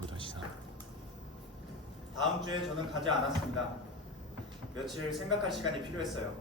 못하시나? 다음 주에 저는 가지 않았습니다. 며칠 생각할 시간이 필요했어요.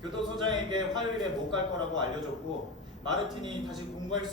교도소장에게 화요일에 못 갈 거라고 알려줬고 마르틴이 다시 공부할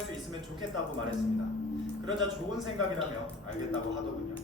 수 있으면 좋겠다고 말했습니다. 그러자 좋은 생각이라며 알겠다고 하더군요.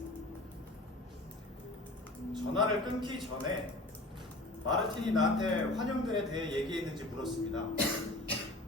전화를 끊기 전에 마르틴이 나한테 환영들에 대해 얘기했는지 물었습니다.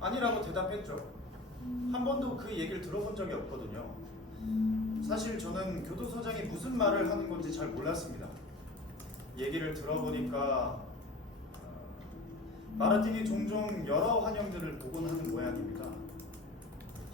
아니라고 대답했죠. 한 번도 그 얘기를 들어본 적이 없거든요. 사실 저는 교도소장이 무슨 말을 하는 건지 잘 몰랐습니다. 얘기를 들어보니까 마르틴이 종종 여러 환영들을 보곤 하는 모양입니다.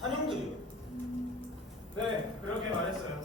환영들이요? 네, 그렇게 말했어요.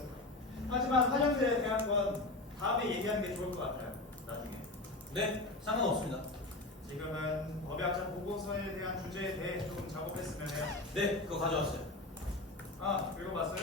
하지만 환영들에 대한 건 다음에 얘기하는 게 좋을 것 같아요. 나중에. 네, 상관없습니다. 지금은 법의학자 보고서에 대한 주제에 대해 좀 작업했으면 해요. 네, 그거 가져왔어요. 아, 읽어봤어요?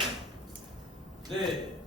네,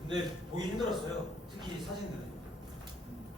근데 보기 힘들었어요. 특히 사진들은.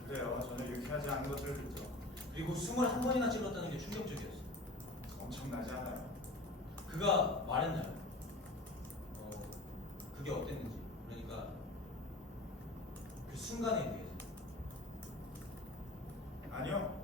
그래요. 전혀 유쾌하지 않은 것들 있죠. 그리고 21번이나 찍었다는 게 충격적이었어요. 엄청나지 않아요? 그가 말했나요? 그게 어땠는지. 그러니까 그 순간에 대해서. 아니요.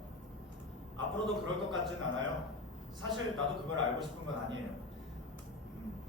앞으로도 그럴 것 같지는 않아요. 사실 나도 그걸 알고 싶은 건 아니에요.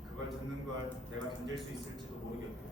그걸 듣는 걸 내가 견딜 수 있을지도 모르겠고.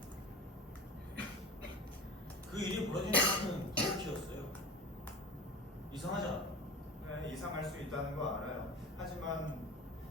그 일이 벌어지는 것은 부엌이었어요. 이상하지 않아? 네, 이상할 수 있다는 거 알아요. 하지만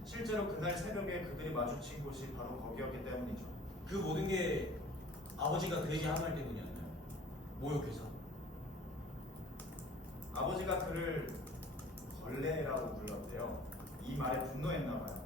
실제로 그날 새벽에 그들이 마주친 곳이 바로 거기였기 때문이죠. 그 모든 게 아버지가 그에게 한 말 때문이었나요? 모욕해서. 아버지가 그를 벌레라고 불렀대요. 이 말에 분노했나 봐요.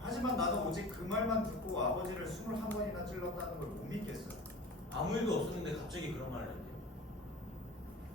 하지만 나는 오직 그 말만 듣고 아버지를 21번이나 찔렀다는 걸 못 믿겠어요. 아무 일도 없었는데 갑자기 그런 말을 했대요.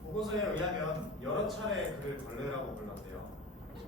보고서에 의하면 여러 차례 그를 벌레라고 불렀대요.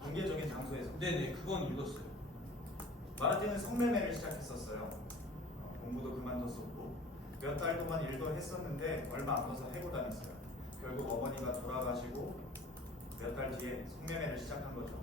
공개적인 장소에서. 네네, 그건 읽었어요. 마르틴은 성매매를 시작했었어요. 공부도 그만뒀었고 몇 달 동안 일도 했었는데 얼마 안 가서 해고 다녔어요. 결국 어머니가 돌아가시고 몇 달 뒤에 성매매를 시작한 거죠.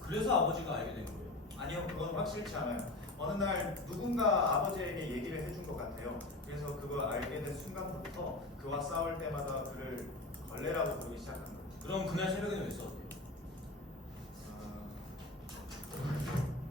그래서 아버지가 알게 된 거예요. 아니요, 그건 확실치 않아요. 어느 날 누군가 아버지에게 얘기를 해준 것 같아요. 그래서 그걸 알게 된 순간부터 그와 싸울 때마다 그를 벌레라고 부르기 시작한 거예요. 그럼 그날 새벽에는 왜 싸웠대요?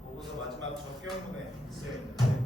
보고서 마지막 적경문에 쓰여 있는데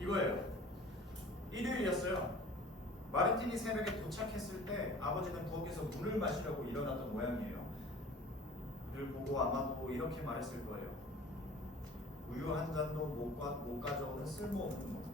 이거예요. 일요일이었어요. 마르틴이 새벽에 도착했을 때 아버지는 부엌에서 물을 마시려고 일어났던 모양이에요. 그를 보고 아마도 이렇게 말했을 거예요. 우유 한 잔도 못 가져오는 쓸모없는 놈.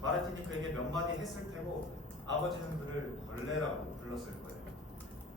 마르틴이 그에게 몇 마디 했을 테고 아버지는 그를 벌레라고 불렀을 거예요.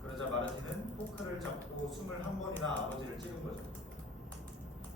그러자 마르틴은 포크를 잡고 21번이나 아버지를 찌른 거죠.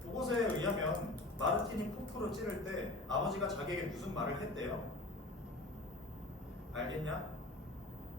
보고서에 의하면 마르틴이 포크로 찌를 때 아버지가 자기에게 무슨 말을 했대요. 알겠냐?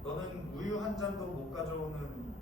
너는 우유 한 잔도 못 가져오는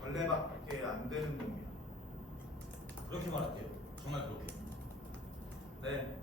벌레밖에 안 되는 놈이야. 그렇게 말할게요. 정말 그렇게. 네.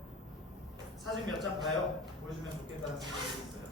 사진 몇 장 봐요. 보여주면 좋겠다는 생각이 있어요.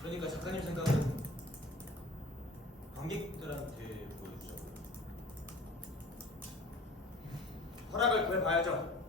그러니까 작가님 생각은 관객들한테 보여주자고요. 허락을 구해봐야죠.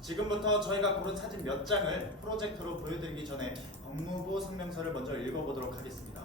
지금부터 저희가 고른 사진 몇 장을 프로젝터로 보여드리기 전에 법무부 성명서를 먼저 읽어보도록 하겠습니다.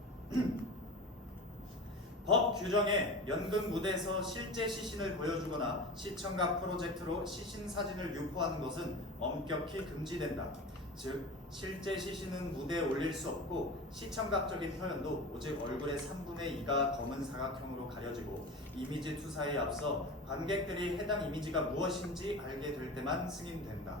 법 규정에 연극 무대에서 실제 시신을 보여주거나 시청각 프로젝트로 시신 사진을 유포하는 것은 엄격히 금지된다. 즉, 실제 시신은 무대에 올릴 수 없고 시청각적인 표현도 오직 얼굴의 3분의 2가 검은 사각형으로 가려지고 이미지 투사에 앞서 관객들이 해당 이미지가 무엇인지 알게 될 때만 승인된다.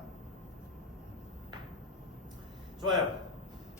좋아요.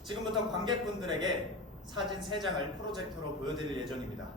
지금부터 관객분들에게 사진 3장을 프로젝터로 보여드릴 예정입니다.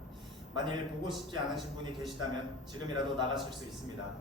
만일 보고 싶지 않으신 분이 계시다면 지금이라도 나가실 수 있습니다.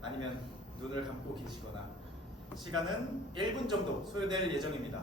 아니면 눈을 감고 계시거나. 시간은 1분 정도 소요될 예정입니다.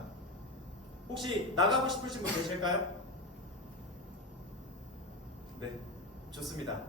혹시 나가고 싶으신 분 계실까요? 네, 좋습니다.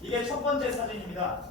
이게 첫 번째 사진입니다.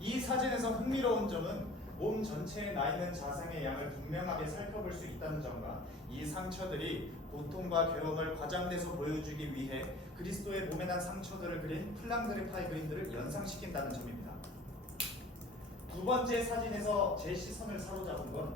이 사진에서 흥미로운 점은 몸 전체에 나 있는 자상의 양을 분명하게 살펴볼 수 있다는 점과 이 상처들이 고통과 괴로움을 과장돼서 보여주기 위해 그리스도의 몸에 난 상처들을 그린 플랑드레파의 그림들을 연상시킨다는 점입니다. 두 번째 사진에서 제 시선을 사로잡은 건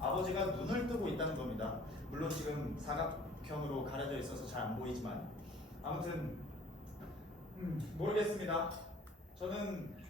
아버지가 눈을 뜨고 있다는 겁니다. 물론 지금 사각형으로 가려져 있어서 잘 안 보이지만 아무튼 모르겠습니다. 저는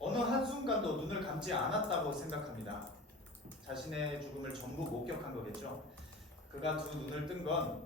어느 한순간도 눈을 감지 않았다고 생각합니다. 자신의 죽음을 전부 목격한 거겠죠. 그가 두 눈을 뜬 건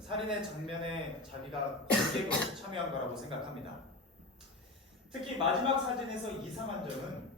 살인의 장면에 자기가 관객으로 참여한 거라고 생각합니다. 특히 마지막 사진에서 이상한 점은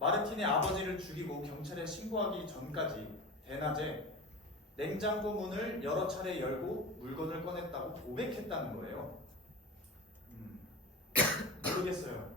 마르틴이 아버지를 죽이고 경찰에 신고하기 전까지 대낮에 냉장고 문을 여러 차례 열고 물건을 꺼냈다고 고백했다는 거예요. 모르겠어요.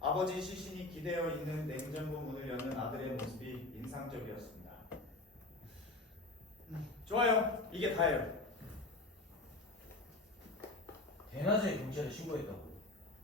아버지 시신이 기대어 있는 냉장고 문을 여는 아들의 모습이 인상적이었습니다. 좋아요. 이게 다예요. 대낮에 경찰에 신고했다고요?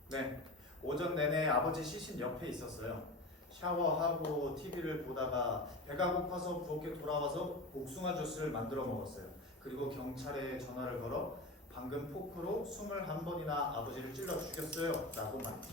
네. 오전 내내 아버지 시신 옆에 있었어요. 샤워하고 TV를 보다가 배가 고파서 부엌에 돌아와서 복숭아 주스를 만들어 먹었어요. 그리고 경찰에 전화를 걸어 방금 포크로 21번이나 아버지를 찔러 죽였어요 라고 말했죠.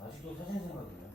아직도 사진 생각이네요.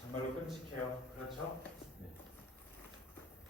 정말로 끔찍해요. 그렇죠? 네.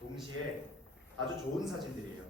동시에 아주 좋은 사진들이에요.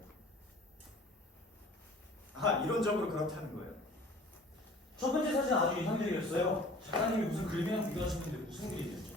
이론적으로 그렇다는 거예요. 첫 번째 사진 아주 인상적이었어요. 작가님이 무슨 그림이랑 비교하시는데 무슨 그림이었죠?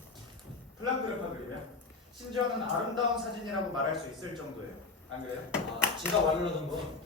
플랑크레파 그림이요? 심지어는 아름다운 사진이라고 말할 수 있을 정도예요. 안 그래요? 제가 말을 하던 건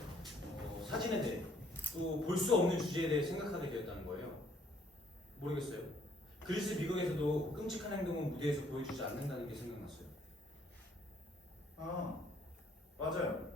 사진에 대해 또 볼 수 없는 주제에 대해 생각하게 되었다는 거예요. 모르겠어요. 그리스 미국에서도 끔찍한 행동은 무대에서 보여주지 않는다는 게 생각났어요. 맞아요.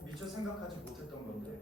미처 생각하지 못했던 건데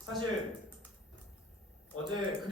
사실 어제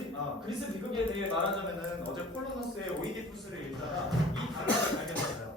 그리스 비극에 대해 말하자면은 어제 폴로너스의 오이디푸스를 읽다가 이 단락을 발견했어요.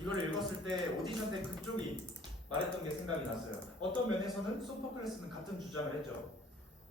이걸 읽었을 때 오디션 때 그쪽이 말했던 게 생각이 났어요. 어떤 면에서는 소포클레스는 같은 주장을 했죠.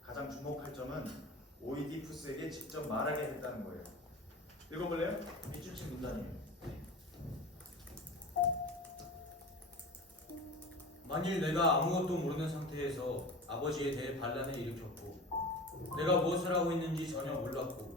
가장 주목할 점은 오이디푸스에게 직접 말하게 했다는 거예요. 읽어볼래요? 밑줄 친 문단이에요. 만일 내가 아무것도 모르는 상태에서 아버지에 대해 반란을 일으켰고 내가 무엇을 하고 있는지 전혀 몰랐고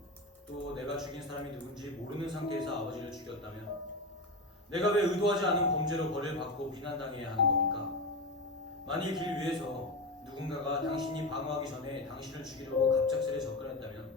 또 내가 죽인 사람이 누군지 모르는 상태에서 아버지를 죽였다면 내가 왜 의도하지 않은 범죄로 벌을 받고 비난당해야 하는 겁니까? 만일 길 위에서 누군가가 당신이 방어하기 전에 당신을 죽이려고 갑작스레 접근했다면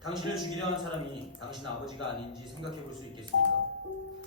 당신을 죽이려 하는 사람이 당신 아버지가 아닌지 생각해 볼 수 있겠습니까?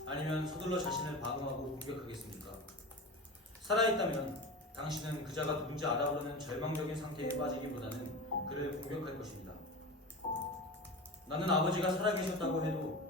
아니면 서둘러 자신을 방어하고 공격하겠습니까? 살아있다면 당신은 그자가 누군지 알아보려는 절망적인 상태에 빠지기보다는 그를 공격할 것입니다. 나는 아버지가 살아계셨다고 해도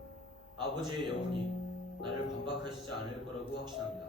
아버지의 영혼이 나를 반박하시지 않을 거라고 확신합니다.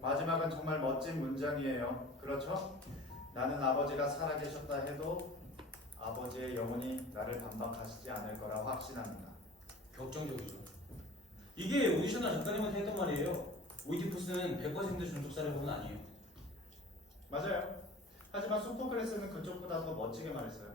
마지막은 정말 멋진 문장이에요. 그렇죠? 나는 아버지가 살아계셨다 해도 아버지의 영혼이 나를 반박하시지 않을 거라고 확신합니다. 격정적이죠. 이게 오디셔널 작가님한테 했던 말이에요. 오이디푸스는 100% 존속사례범은 아니에요. 맞아요. 하지만 소포클레스는 그쪽보다 더 멋지게 말했어요.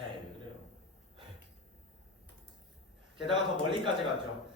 왜 그래요? 게다가 더 멀리까지 갔죠.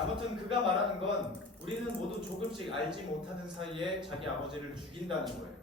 아무튼 그가 말하는 건 우리는 모두 조금씩 알지 못하는 사이에 자기 아버지를 죽인다는 거예요.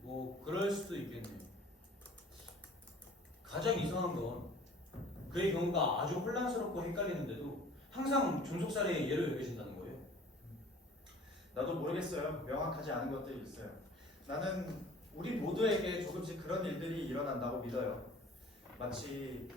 뭐 그럴 수도 있겠네요. 가장 이상한 건 그의 경우가 아주 혼란스럽고 헷갈리는데도 항상 존속사례의 예로 여겨진다는 거예요. 나도 모르겠어요. 명확하지 않은 것들이 있어요. 나는 우리 모두에게 조금씩 그런 일들이 일어난다고 믿어요. 마치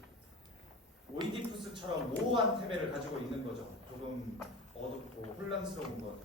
오이디푸스처럼 모호한 태배를 가지고 있는 거죠. 조금 어둡고 혼란스러운 것,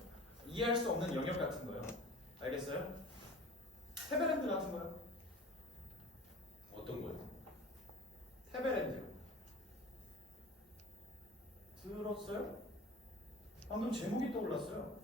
이해할 수 없는 영역 같은 거요. 알겠어요? 테베랜드 같은 거요. 어떤 거요? 테베랜드 들었어요? 방금 제목이 떠올랐어요.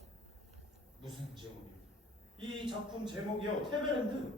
무슨 제목이요? 이 작품 제목이요. 테베랜드.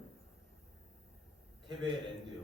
테베랜드요.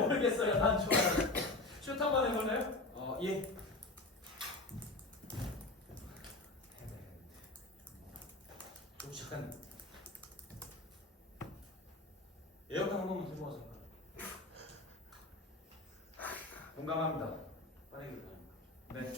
모르겠어요. 난 좋아요. 슛 한번 해볼래요? 예. 작가님. 에어컨 한 번만 들고 와서. 공감합니다. 빠르게 가요. 네.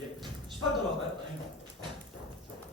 예. 18 들어갈까요? 아니요.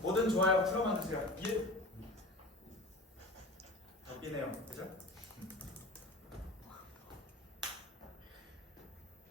뭐든 좋아요. 틀어만 주세요. 예. 바뀌네요. 그죠?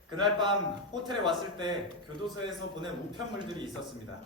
그날 밤 호텔에 왔을 때 교도소에서 보낸 우편물들이 있었습니다.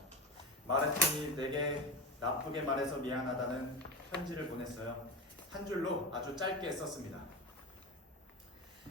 마르틴이 내게 나쁘게 말해서 미안하다는 편지를 보냈어요. 한 줄로 아주 짧게 썼습니다.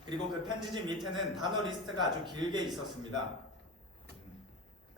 그리고 그 편지지 밑에는 단어 리스트가 아주 길게 있었습니다.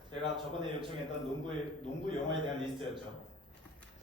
제가 저번에 요청했던 농구 영어에 대한 리스트였죠.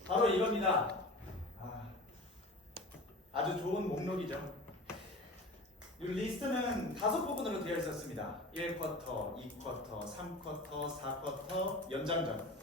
바로 이겁니다. 아주 좋은 목록이죠. 이 리스트는 5부분으로 되어 있었습니다. 1쿼터, 2쿼터, 3쿼터, 4쿼터, 연장전.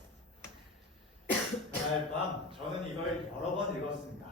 그날 밤 저는 이걸 여러 번 읽었습니다.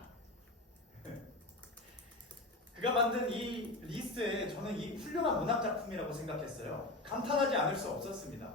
그가 만든 이 리스트에 저는 이 훌륭한 문학작품이라고 생각했어요. 감탄하지 않을 수 없었습니다.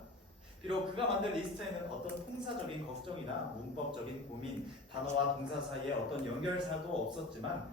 비록 그가 만든 리스트에는 어떤 통사적인 걱정이나 문법적인 고민, 단어와 동사 사이에 어떤 연결사도 없었지만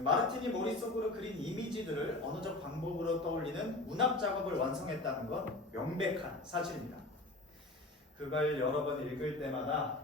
마르틴이 머릿속으로 그린 이미지들을 언어적 방법으로 떠올리는 문학 작업을 완성했다는 건 명백한 사실입니다. 그걸 여러 번 읽을 때마다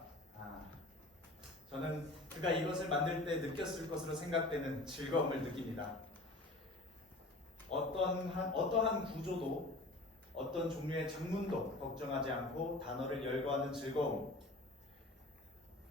저는 그가 이것을 만들 때 느꼈을 것으로 생각되는 즐거움을 느낍니다. 어떠한 구조도 어떤 종류의 작문도 걱정하지 않고 단어를 열거하는 즐거움,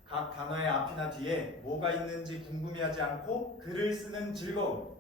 각 단어의 앞이나 뒤에 뭐가 있는지 궁금해하지 않고 글을 쓰는 즐거움.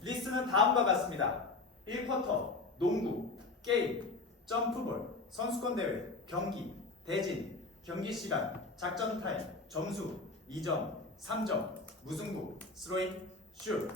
리스트는 다음과 같습니다. 1쿼터, 농구, 게임, 점프볼, 선수권 대회, 경기, 대진, 경기 시간, 작전 타임, 점수, 2점, 3점, 무승부, 스로잉, 슛.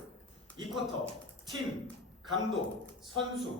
2쿼터, 팀, 감독, 선수,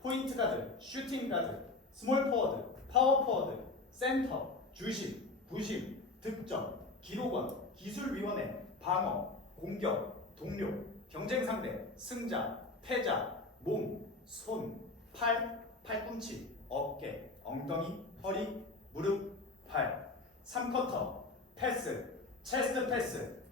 포인트 가드, 슈팅 가드, 스몰 포워드, 파워 포워드, 센터, 주심, 부심, 득점, 기록원, 기술위원회, 방어, 공격, 동료, 경쟁 상대, 승자, 패자, 몸, 손, 팔, 팔꿈치, 어깨, 엉덩이, 허리, 무릎, 발. 3쿼터, 패스, 체스트 패스,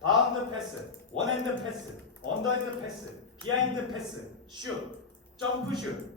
바운드 패스, 원핸드 패스, 언더핸드 패스, 비하인드 패스, 슛, 점프 슛,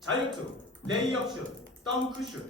자유투, 레이업 슛, 덩크 슛,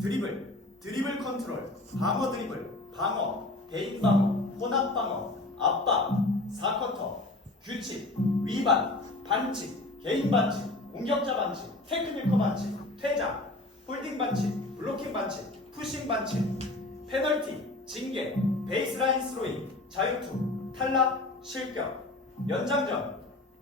드리블 컨트롤, 방어 드리블, 방어, 개인 방어, 혼합 방어, 압박, 4쿼터, 규칙, 위반, 반칙, 개인 반칙, 공격자 반칙, 테크니컬 반칙, 퇴장, 홀딩 반칙, 블로킹 반칙, 푸싱 반칙, 페널티, 징계, 베이스라인 스로잉, 자유투, 탈락, 실격, 연장전,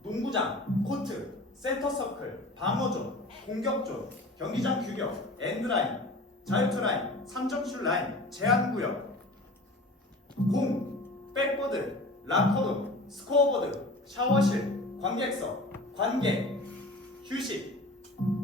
농구장, 코트, 센터 서클, 방어존, 공격존, 경기장 규격, 엔드라인, 자유투 라인, 3점슛 라인, 제한구역, 공, 백보드, 라커룸, 스코어보드, 샤워실, 관객석, 관객, 휴식,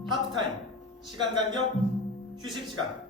하프타임, 시간 간격, 휴식 시간.